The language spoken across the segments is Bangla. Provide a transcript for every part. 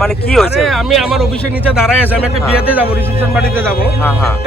মানে কি হয়েছে? আমি আমার অফিসের নিচে দাঁড়াই আছি, আমি একটা বিয়েতে যাবো, রিসেপশন বাড়িতে যাবো।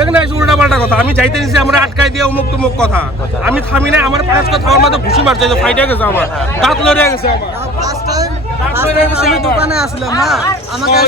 এখানে এসে উল্টা পাল্টা কথা, আমি যাইতে নিছি আমরা আটকাই দিয়ে অমুক তুমুক কথা। আমি থামি না, আমার পাঁচ কথা আমার মাঝে ঘুষি মারছে, ফাইটে গেছে, আমার দাঁত লড়ে গেছে। দোকানে আসলাম, হ্যাঁ আমাকে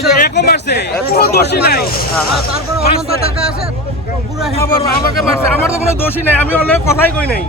আমাকে মারছে, আমার তো কোনো দোষই নাই, আমি অনেক কথাই কই নাই।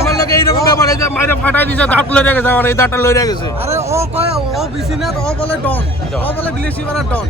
আমার লোক এইরকম ব্যাপার, এই যে মাইরে ফাটাই দিছে, দাঁত লড়ে গেছে, আমার এই দাঁতটা লড়ে গেছে। আরে ও কয় ও বিসিনাথ, ও বলে ডন, ও বলে বিলেসিপাড়া ডন।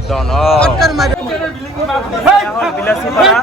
বিলাসীপাড়া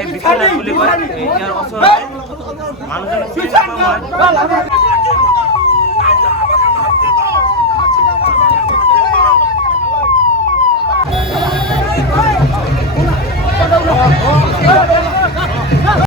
এই বিশ্বনাথ গুলি মানুষজন